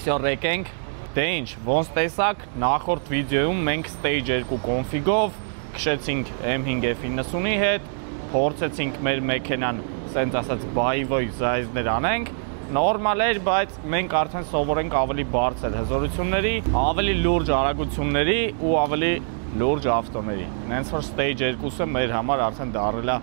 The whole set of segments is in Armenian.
Всё ռեկենք, դե ինչ, ոնց տեսակ, նախորդ վիդեոյում մենք Stage 2 կոնֆիգով քշեցինք M5F90-ի հետ, փորձեցինք մեր մեքենան, սենց ասած, բայվոյ զայզներ անենք, նորմալ էր, բայց մենք արդեն սովորենք ավելի բարձր հզորությունների, ավելի լուրջ արագությունների ու ավելի լուրջ ավտոների։ Նենց որ Stage 2-ը մեր համար արդեն դառել է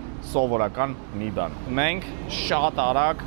սովորական մի բան։ Մենք շատ արագ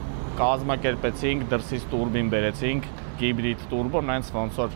կազմակերպեցինք, դրսից տուրբին բերեցինք, հիբրիդ տուրբո, նենց ոնց որ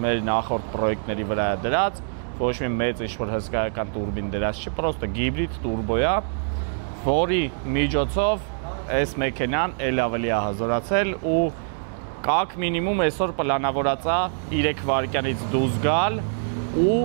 մեր նախորդ պրոյեկտների վրա է դրած, ոչ մի մեծ ինչ-որ հսկայական տուրբին դրած չի, պրոստը հիբրիդ տուրբո է, որի միջոցով այս մեքենան էլ ավելի է հզորացել ու կակ մինիմում այսօր պլանավորած է 3 վայրկյանից դուրս գալ ու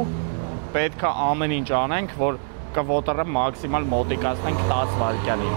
պետք է ամեն ինչ անենք, որ կվոտորը մաքսիմալ մոտիկացնենք 10 վայրկյանին։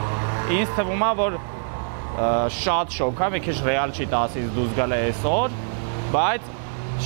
Ինձ թվում է, որ շատ շոկ է, մի քիչ ռեալ չի 10-ից դուրս գալը այսօր, բայց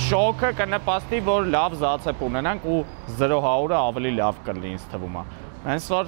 շոկը կնպաստի, որ լավ զացեպ ունենանք ու 0-100-ը ավելի լավ կլինի, ինձ թվում է։ Հենց որ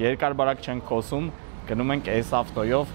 երկար բարակ չենք խոսում, գնում ենք այս ավտոյով,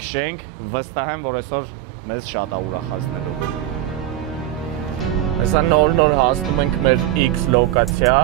քշենք, վստահ եմ, որ այսօր մեզ շատ է ուրախացնելու։ Հեսա նոր հասնում ենք մեր X լոկացիա,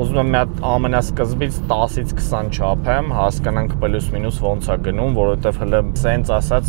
ուզում եմ մի հատ ամենասկզբից 10-ից 20 չափեմ, հասկանանք պլյուս մինուս ոնց է գնում, որովհետև հələ սենց ասած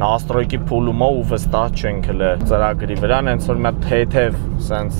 նաստրոյքի փուլումով ու վստահ չենք հələ ծրագրի վրա, հենց որ մի հատ թեթև սենց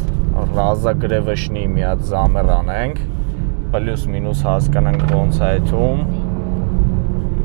ռազագրևշնի մի հատ զամեր անենք, պլյուս մինուս հասկանանք ոնց է այդում,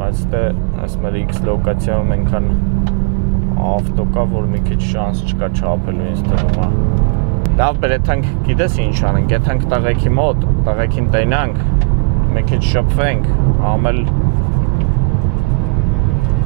բայց դե այս մեր X լոկացիայում ենքան ավտո կա, որ մի քիչ շանս չկա չափելու ինձ թվում է։ Լավ, բերեթանք, գիտես ինչ անենք, եթանք տղեկի մոտ, տղեկին տենանք, մի քիչ շփվենք, ամել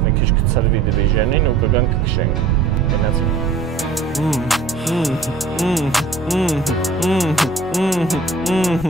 մի քիչ կցրվի դիվիժենին ու կգանք կքշենք, գնացինք։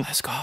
Let's go.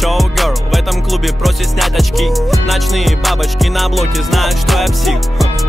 Шоу-герл, в этом клубе просит снять очки. Ночные бабочки на блоке знают, что я псих.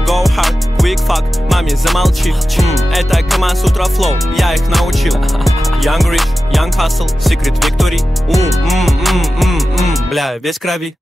Go hard, quick fuck, маме замолчи. Это Камасутра флоу, я их научил. Young rich, young hustle, secret victory. Бля, весь крови.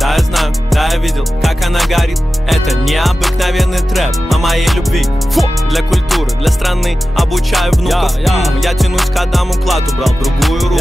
Да, я знаю, да, я видел, как она горит. Это необыкновенный трэп о моей любви. Фу! Для культуры, для страны обучаю внуков. Я тянусь к Адаму Клату, брал другую руку.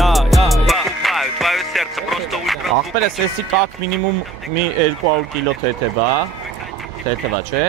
Твое сердце просто ультра. Ախպերս էսի կակ մինիմում մի 200 կիլո թեթևա, չէ։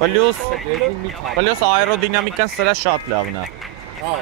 Պլյուս աերոդինամիկան սրա շատ լավն է,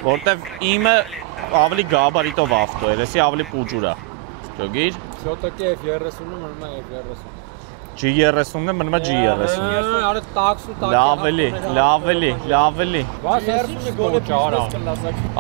որտև իմը ավելի գաբարիտով ավտո էր, էսի ավելի պուջուր է, ճոգիր։ Всё-таки F30-ը մնում է F30։ G30-ը մնում է G30։ Արա տաքսու տակ։ Լավելի։ Բաս 30-ը գոլը ճարա։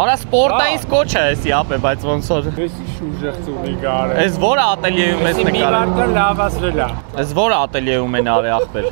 Արա սպորտային սկոչ է էսի ապե, բայց ոնց որ։ Էսի շուրջեղց ունի գարը։ Այս որ ատելիեում ես նկարել։ Մի վարկան լավացրել է։ Այս որ ատելիեում են արի ախպեր։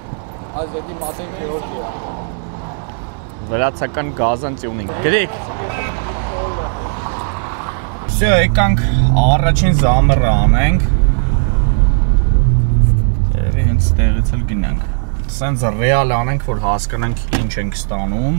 Ազետի մատեն քերոջի։ Վրացական գազան տյունինգ։ Գրիկ։ Всё, եկանք առաջին զամերը անենք։ Երևի հենց տեղից էլ գնանք։ Սենց ռեալ անենք, որ հասկանանք ինչ ենք ստանում։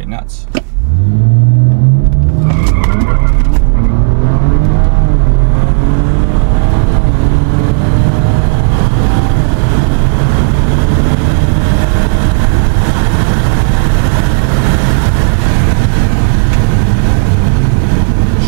Գնաց։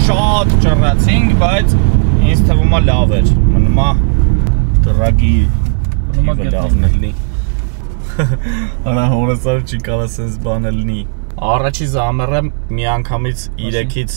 Շատ ճռացինք, բայց ինձ թվում է լավ էր, մնում է դրագի լավն էլնի, արա հորեսար չի կարա սենց բան էլնի, առաջի զամերը մի անգամից 3-ից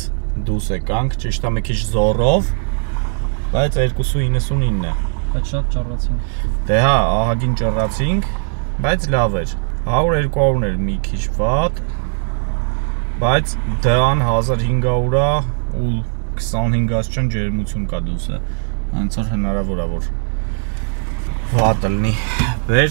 դուս եկանք, ճիշտ է մի քիչ զորով, բայց 299 է, Բայց շատ ճռացինք, դե հա, ահագին ճռացինք, բայց լավ էր, 100-200 էր մի քիչ վատ, բայց դրան 1500 է ու 25 աստիճան ջերմություն կա դուսը, հենց որ հնարավոր է որ վատ լինի, բեր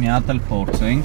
մի հատ էլ փորձենք։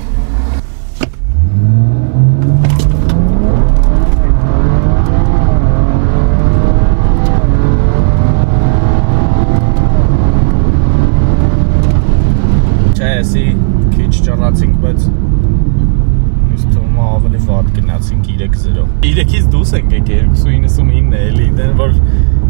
Չէ, էսի քիչ ճռացինք, բայց ինձ թվում է ավելի վատ գնացինք 3-0։ 3-ից դուս ենք եկել 299 է էլի, դեն որ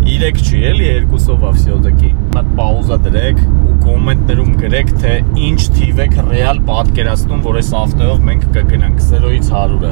3 չի էլի 2-ով է всё-таки։ Մատ պաուզա դրեք ու կոմենտներում գրեք, թե ինչ թիվ եք ռեալ պատկերացնում, որ այս ավտոյով մենք կգնանք 0-ից 100-ը։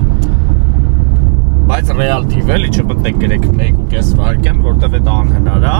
Բայց ռեալ թիվ էլի չմտեք գրեք 1.5 վայրկյան, որտեվ դա անհնար է,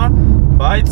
բայց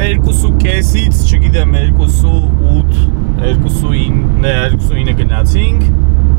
2.5-ից, չգիտեմ, 2.8, 2.9 գնացինք,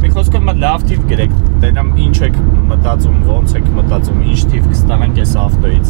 մի խոսքով մա լավ թիվ գրեք, դերամ ինչ եք մտածում, ոնց եք մտածում, ինչ թիվ կստանանք այս ավտոյից։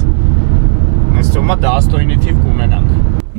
Ես թվում է դաստոյնի թիվ կունենանք։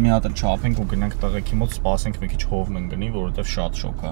Մի հատ չափենք ու գնանք տղեկի մոտ, սպասենք մի քիչ հովն ընկնի, որովհետև շատ շոկ է։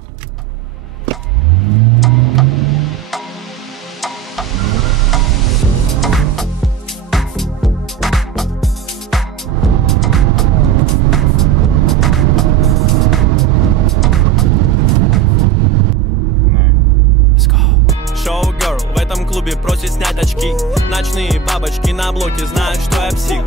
Просит снять очки, ночные бабочки на блоке знают, что я псих.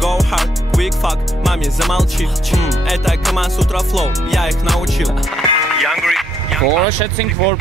Go hard, quick fuck, маме замолчи. Это Камасутра flow, я их научил. Որոշեցինք, որ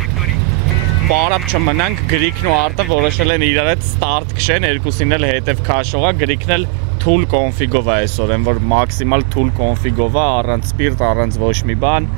բարապ չմնանք, Գրիքն ու Արտը որոշել են իրար հետ ստարտ քշեն, երկուսին էլ հետև քաշող է, Գրիքն էլ թուլ կոնֆիգով է այսօր, են որ մաքսիմալ թուլ կոնֆիգով է, առանց սպիրտ, առանց ոչ մի բան։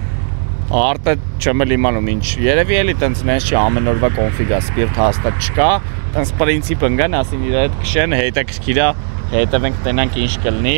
Արտը չեմ էլ իմանում ինչ, երևի էլի տենց նենց չի ամեն օրվա կոնֆիգա, սպիրտ հաստատ չկա, տենց պրինցիպ ընգան, ասին իրար հետ քշեն, հետաքրքիրա, հետևենք տենանք ինչ կլնի։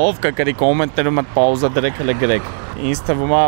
Ով կկրի կոմենտներում այդ պաուզա դրեք հələ գրեք։ Ինձ թվում է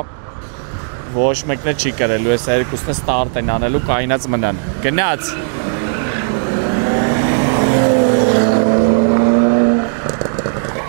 ոչ մեկն է չի կրելու, այս երկուսն է ստարտ են անելու, կայնած մնան։ Գնաց։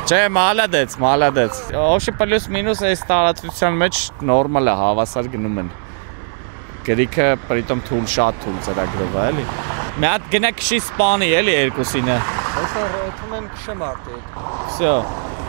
Չէ, մալադեց, մալադեց։ Ոչի պլյուս մինուս այս տարածության մեջ նորմալ է, հավասար գնում են։ Գրիքը պրիտոմ թուլ, շատ թուլ ծրագրով է, էլի։ Մի հատ գնա քշի սպանի, էլի երկուսինը։ Այսօր էթում եմ քշեմ արտի հետ։ Всё։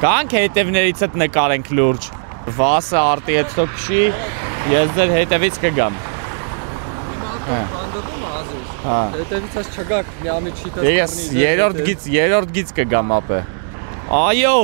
Գանք հետևներից հետ նկարենք լուրջ։ Վասը արտի հետ թող քշի, ես ձեր հետևից կգամ։ Բանդոդում ազես։ Հա։ Հետևից չգաք, մի ամի չի տես։ Ես երրորդ գից կգամ ապե։ Այո։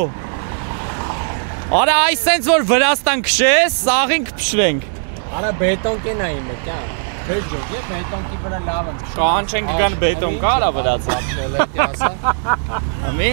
Արա այս սենց որ Վրաստան քշես, սաղին կփշրենք։ Արա բետոնկեն է իմը, կյան։ Քեզ ջոք, բետոնկի վրա լավ եմ քշում։ Կանչենք գան բետոն կարա վրացա։ Շելետի ասա։ Ամի։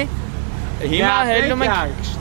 Հիմա հելնում ենք։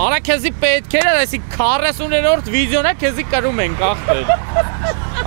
Արա քեզի պետք էր, այսի 40-րդ վիդեոն է, քեզի կրում ենք ախպեր։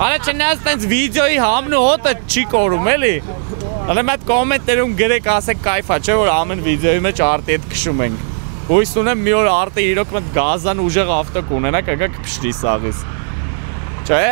Արա չնայած տենց վիդեոյի համն ու հոտը չի կորում, էլի։ Ալեմ այդ կոմենտներում գրեք, ասեք կայֆա, չէ որ ամեն վիդեոյի մեջ արտի հետ քշում ենք։ Հույս ունեմ մի օր արտը իրոք մտ գազան ուժեղ ավտո կունենա, կգա կփշրի սաղից։ Չէ՞։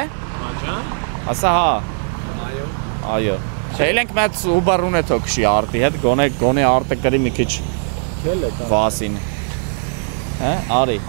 Աջան։ Ասա հա։ Այո։ Այո։ Չելենք մեծ Subaru-ն է թող քշի արտի հետ, գոնե արտը կրի մի քիչ վասին։ Հա, արի։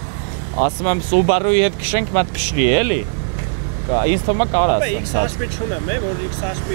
Ասում եմ Subaru-ի հետ քշենք, մտ փշրի, էլի։ Ինձ թվում է կարաս։ X-HP չունեմ, որ X-HP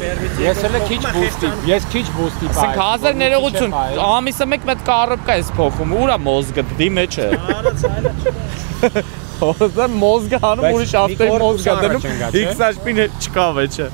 մերվից։ Ես էլ քիչ բուստի, ես քիչ բուստի բայ։ Ասենք 1000 ներողություն, ամիսը մեկ մեծ կարոպկա ես փոխում, ուրա մոզգը դի մեջ է։ Արա ցայլա չկա։ Հոզը մոզգը հանում ուրիշ ավտոյի մոզգա դնում, X-HP-ն չկա վեճը։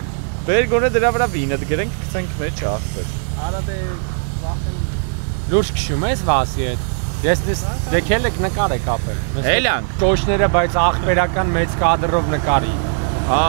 Բեր գոնե դրա վրա վինը դգրենք, գցենք մեջ ախպեր։ Արա դե վախեն լուրջ քշում ես վասի հետ։ Ես դեկել եք նկար եք ապել։ Հելանք։ Ճոշները, բայց ախպերական մեծ կադրով նկարի։ Հա,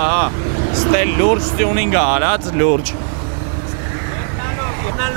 ստել լուրջ տյունինգ արած, լուրջ։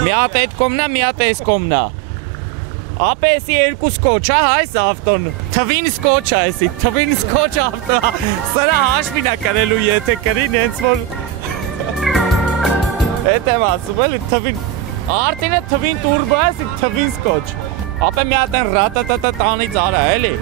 Մի հատ այդ կոմնա, մի հատ այս կոմնա։ Ապե էսի երկու սկոչ է, այս ավտոն։ Թվին սկոչ է էսի, թվին սկոչ ավտո։ Սրա հաշվին է կրելու, եթե կրին, հենց որ։ Էդ եմ ասում, էլի, թվին։ Արտին է թվին տուրբո է, էսի թվին սկոչ։ Ապե մի հատ են ռատատատա տանից արա, էլի։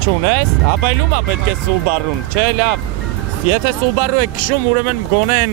Չունես, ապայլում է պետք է Subaru-ն, չէ լավ։ Եթե Subaru է քշում, ուրեմն գոնե են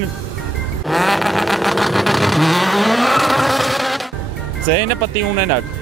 ձայնը պետք է ունենաք։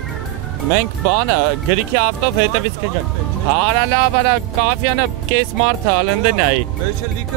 Մենք բանը Գրիքի ավտով հետևից կգանք։ Արա լավ, արա կաֆյանը կես մարդ է, ալնդեն այ։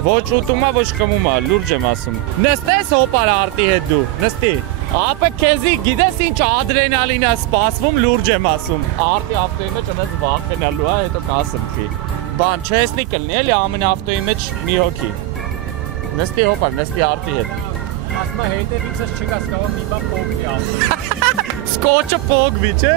Ոչ ուտում է, ոչ կմում է, լուրջ եմ ասում։ Նստես հոպար արտի հետ դու, նստի։ Ապե քեզի գիտես ինչ ադրենալին է սպասվում, լուրջ եմ ասում։ Արտի ավտոյի մեջ ունես վախենալու է, հետո կասմքի։ Բան չեսնի կլնի, էլի ամեն ավտոյի մեջ մի հոգի։ Նստի հոպար, նստի արտի հետ։ Ասма հետևիցս չկաս կարող մի բան փոքրի ասում։ Սկոչը փոքվի, չէ։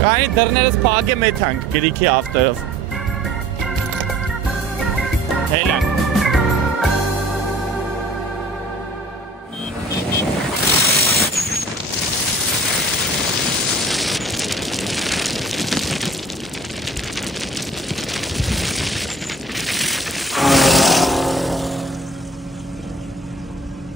Կանի դռներս փագեմ եթանք Գրիքի ավտոյով։ Հելանք։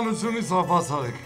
Իշխանությունից ապացարեք։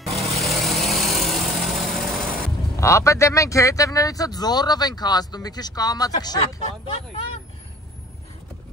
Ապա դե մենք հետևներիցը ձորով ենք հասնում, մի քիչ կամած քշեք։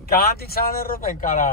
Կանտիցաներով են կարա։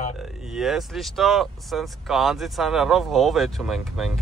Если что, սենց կանձիցաներով հով էթում ենք մենք։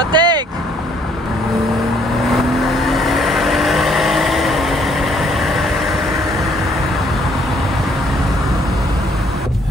Մտեք։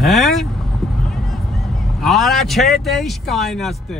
Հե? Արա չէ դե ինչ կայնաստե։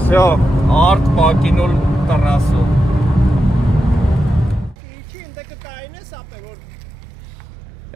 Всё, արդ պակինուլ տրասու։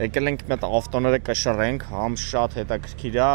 Եկել ենք մետ ավտոները կշռենք, համ շատ հետաքրքիր է,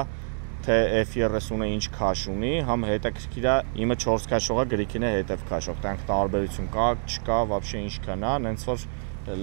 թե F30-ը ինչ քաշ ունի, համ հետաքրքիր է իմը 4 քաշողը գրիքին է հետև քաշող, տանք տարբերություն կա, չկա, вообще ինչքան է, նենց որ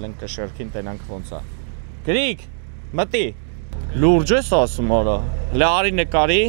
լենք կշերքին տենանք ոնց է։ Գրիք, մտի, լուրջ ես ասում արա, հլե արի նկարի,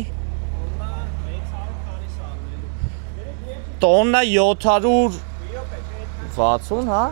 տոննա 760, հա?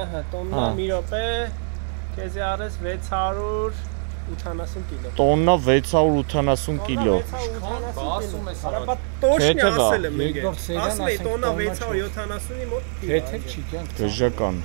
Ահա, տոննա մի րոպե, քեզի արես 680 կիլո։ Տոննա 680 կիլո։ Հարաբա տոշնի ասել եմ մենք։ Ասել էի տոննա 670-ի մոտ։ Եթե չի կյանք։ Դժական։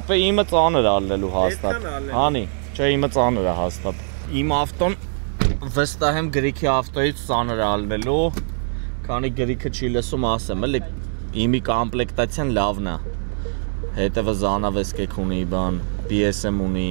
Ապա իմը ծանր ալնելու հաստատ։ Հանի, չէ իմը ծանր է հաստատ։ Իմ ավտոն վստահ եմ գրիքի ավտոից ծանր ալնելու, քանի գրիքը չի լսում ասեմ, էլի իմի կոմպլեկտացիան լավն է։ Հետևը զանավեսկեք ունի, բան, DSM ունի։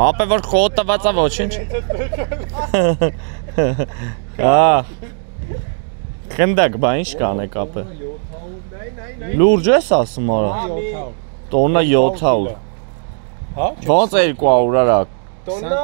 Ապե որ խոտված է ոչինչ։ Խնդակ, բա ինչ կանեք ապե։ Լուրջ ես ասում արա։ Տոննա 700։ Ոնց 200 արա։ Տոննա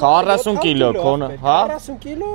40 կիլո քոնը, հա? 40 կիլո։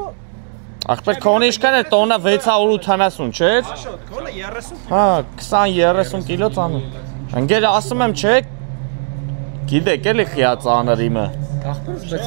Ախպեր քոնը ինչքան է տոննա 680, չէ՞։ Աշոտ, քոնը 30 կիլո։ Հա, 20-30 կիլո ծանր։ Ընկեր ասում եմ, չէ՞։ Գիտեք էլի խիա ծանր իմը։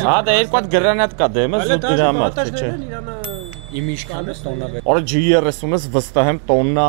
Հա, դա երկու հատ գրանատ կա դեմը զուտ դրա համար, չէ՞։ Իմ ինչքան է տոննա։ Արա G30-ս վստահ եմ տոննա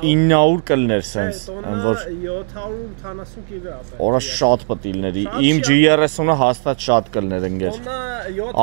900 կլներ սենց, որ 780 կիլո է։ Արա շատ պտիլների, իմ G30-ը հաստատ շատ կլներ ընկեր։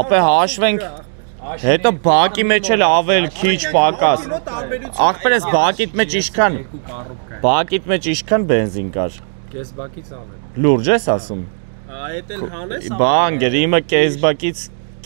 Ապե հաշվենք, հետո բակի մեջ էլ ավել քիչ պակաս։ Ախպեր ես բակիդ մեջ ինչքան բենզին կար։ Կես բակից ավել։ Լուրջ ես ասում։ Այդ էլ հանես։ Բա անգեր իմը կես բակից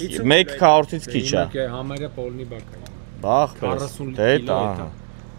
1 քառորդից քիչ է։ Համարը պոլնի բակ է։ Բախ, դե դա։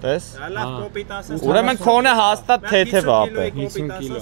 Տես։ Լավ կոպիտ ասես։ Ուրեմն քոնը հաստատ թեթև է ապե։ 50 կիլո։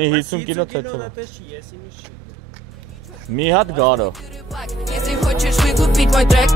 Մի 50 կիլո թեթև է։ Ես իմի չի։ Մի հատ գարո։ Если хочешь выкупить мой трек